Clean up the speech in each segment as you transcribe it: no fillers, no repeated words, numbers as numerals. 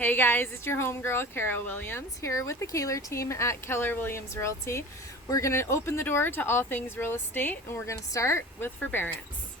Hey guys, it's your homegirl Kara Williams here with the Kaler team at Keller Williams Realty. We're going to open the door to all things real estate, and we're going to start with forbearance.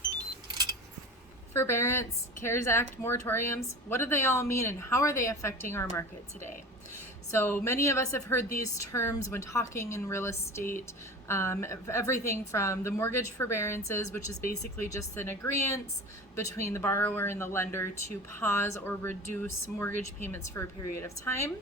Forbearance, CARES Act, moratoriums, what do they all mean and how are they affecting our market today? So many of us have heard these terms when talking in real estate, everything from the mortgage forbearances, which is basically just an agreement between the borrower and the lender to pause or reduce mortgage payments for a period of time.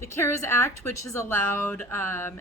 The CARES Act, which has allowed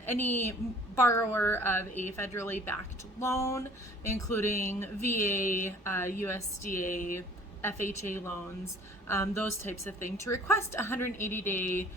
any borrower of a federally backed loan, including VA, USDA, FHA loans, those types of things, to request a 180-day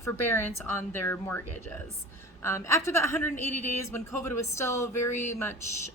forbearance on their mortgages. After that 180 days, when COVID was still very much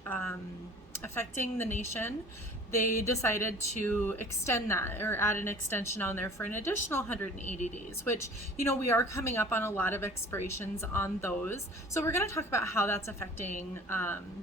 affecting the nation, they decided to extend that or add an extension on there for an additional 180 days, which, we are coming up on a lot of expirations on those. So we're going to talk about how that's affecting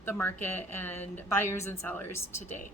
the market and buyers and sellers today.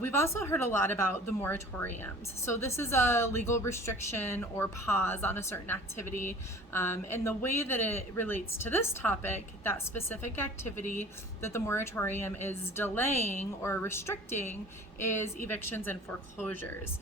We've also heard a lot about the moratoriums. So this is a legal restriction or pause on a certain activity. And the way that it relates to this topic, that specific activity that the moratorium is delaying or restricting is evictions and foreclosures.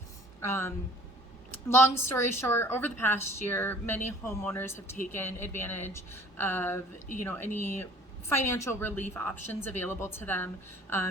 Long story short, over the past year, many homeowners have taken advantage of, any financial relief options available to them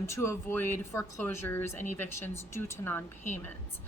to avoid foreclosures and evictions due to non-payments.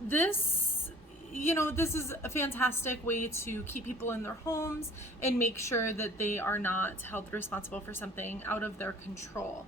This is a fantastic way to keep people in their homes and make sure that they are not held responsible for something out of their control.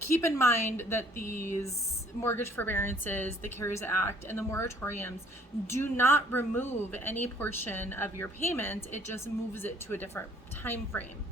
Keep in mind that these mortgage forbearances, the CARES Act, and the moratoriums do not remove any portion of your payment. It just moves it to a different time frame.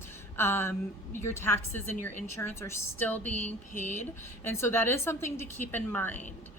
Your taxes and your insurance are still being paid, and so that is something to keep in mind.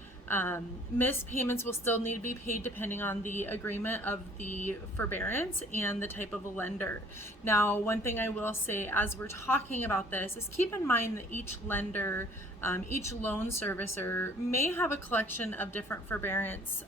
Missed payments will still need to be paid depending on the agreement of the forbearance and the type of a lender. Now, one thing I will say as we're talking about this is keep in mind that each lender, each loan servicer may have a collection of different forbearance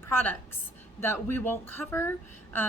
products that we won't cover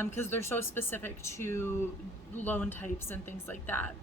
because they're so specific to loan types and things like that.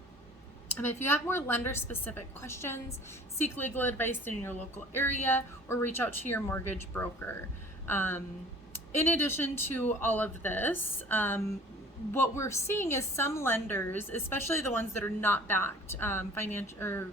And if you have more lender-specific questions, seek legal advice in your local area or reach out to your mortgage broker. In addition to all of this, what we're seeing is some lenders, especially the ones that are not backed, federally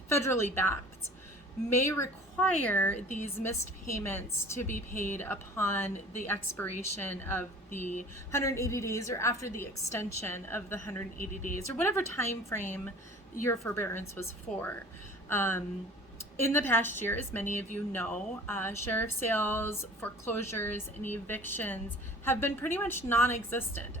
backed, may require these missed payments to be paid upon the expiration of the 180 days or after the extension of the 180 days or whatever time frame your forbearance was for. In the past year, as many of you know, sheriff sales, foreclosures, and evictions have been pretty much non-existent.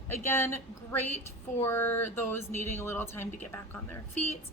Again, great for those needing a little time to get back on their feet.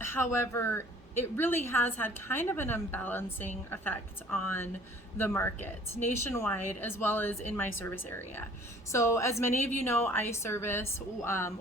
However, it really has had kind of an unbalancing effect on the market nationwide as well as in my service area. So as many of you know, I service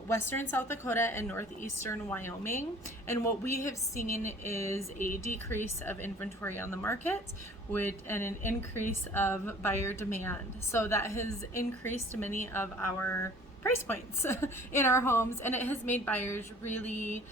western South Dakota and northeastern Wyoming, and what we have seen is a decrease of inventory on the market and an increase of buyer demand. So that has increased many of our price points in our homes, and it has made buyers really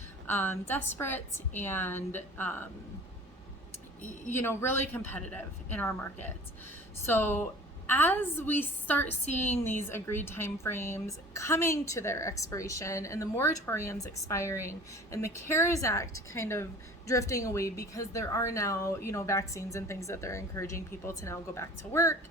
desperate and really competitive in our market. So as we start seeing these agreed time frames coming to their expiration and the moratoriums expiring and the CARES Act kind of drifting away because there are now vaccines and things that they're encouraging people to now go back to work,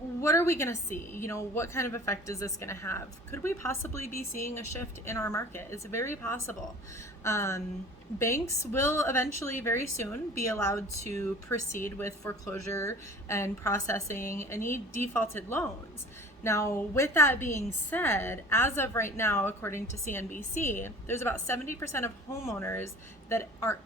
what are we going to see? What kind of effect is this going to have? Could we possibly be seeing a shift in our market? It's very possible. Banks will eventually very soon be allowed to proceed with foreclosure and processing any defaulted loans. Now, with that being said, as of right now, according to CNBC, there's about 70% of homeowners that are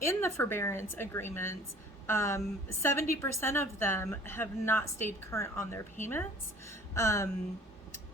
in the forbearance agreements. 70% of them have not stayed current on their payments. And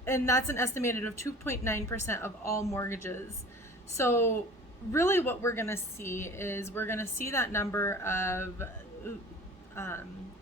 that's an estimated of 2.9% of all mortgages. So really what we're going to see is we're going to see that number of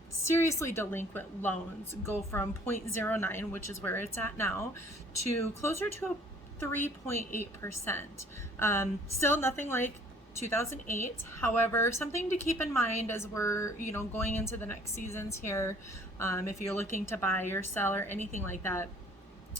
seriously delinquent loans go from 0.09, which is where it's at now, to closer to 3.8%. Still nothing like 2008. However, something to keep in mind as we're, going into the next seasons here, if you're looking to buy or sell or anything like that.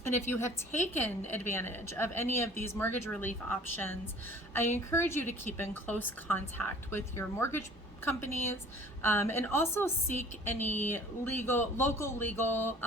And if you have taken advantage of any of these mortgage relief options, I encourage you to keep in close contact with your mortgage companies, and also seek any local legal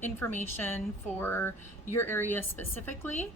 information for your area specifically.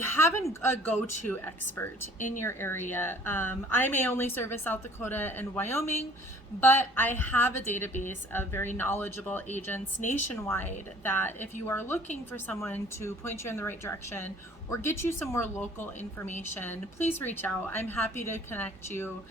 Having a go-to expert in your area. I may only service South Dakota and Wyoming, but I have a database of very knowledgeable agents nationwide that if you are looking for someone to point you in the right direction or get you some more local information, please reach out. I'm happy to connect you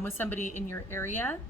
with somebody in your area.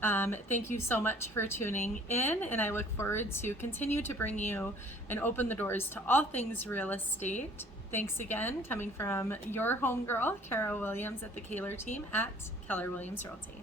Thank you so much for tuning in, and I look forward to continue to bring you and open the doors to all things real estate. Thanks again, coming from your homegirl, Kara Williams at the Kaler team at Keller Williams Realty.